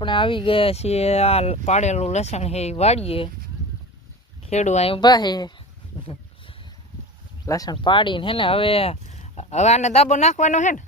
આપણે આવી ગયા છીએ આ પાડેલું લસણ હે એ વાડીએ. ખેડૂ અહીં ઊભા હે લસણ પાડીને હે ને હવે આને દાબો નાખવાનો હે ને.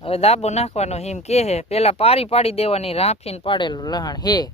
હવે દાબો નાખવાનો એમ કે હે. પેલા પારી પાડી દેવાની રાફીને પાડેલું લસણ હે.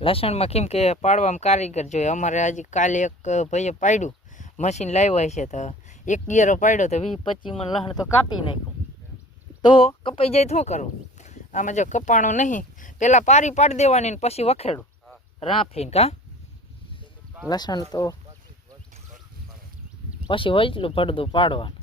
લસણમાં કેમ કે પાડવામાં કારીગર જોઈએ. અમારે આજે કાલે એક ભાઈએ પાડ્યું, મશીન લાવ્યા છે તો એક ગિયરો પાડ્યો તો 20-25 મણ લસણ તો કાપી નાખ્યું. તો કપાઈ જાય તો શું કરવું? આમાં જો કપાણો નહીં, પેલા પારી પાડી દેવાની ને પછી વખેડું રાફીને. કા લસણ તો પછી વચલું પડદું પાડવાનું.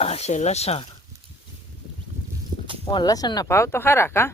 આ છે લસણ. ઓ લસણના ભાવ તો સારા. કા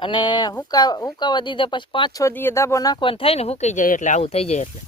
અને હુકાવા દીધા પછી 5-6 દિવસ દાબો નાખવાનો થાય ને, હુકાઈ જાય એટલે આવું થઈ જાય. એટલે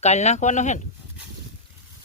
કાલ નાખવાનો હે ને.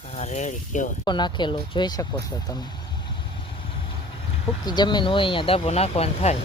હા રેડી કેવો નાખેલો જોઈ શકો છો તમે. સૂકી જમીન હોય અહીંયા દાબો નાખવાનો થાય.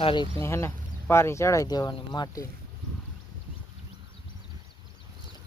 આ રીતની હે ને પારી ચડાવી દેવાની માટી.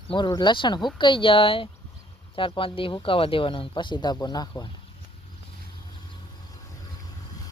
મોરું લસણ હુકાઈ જાય 4-5 દી હુકાવા દેવાનું પછી દાબો નાખવાનો.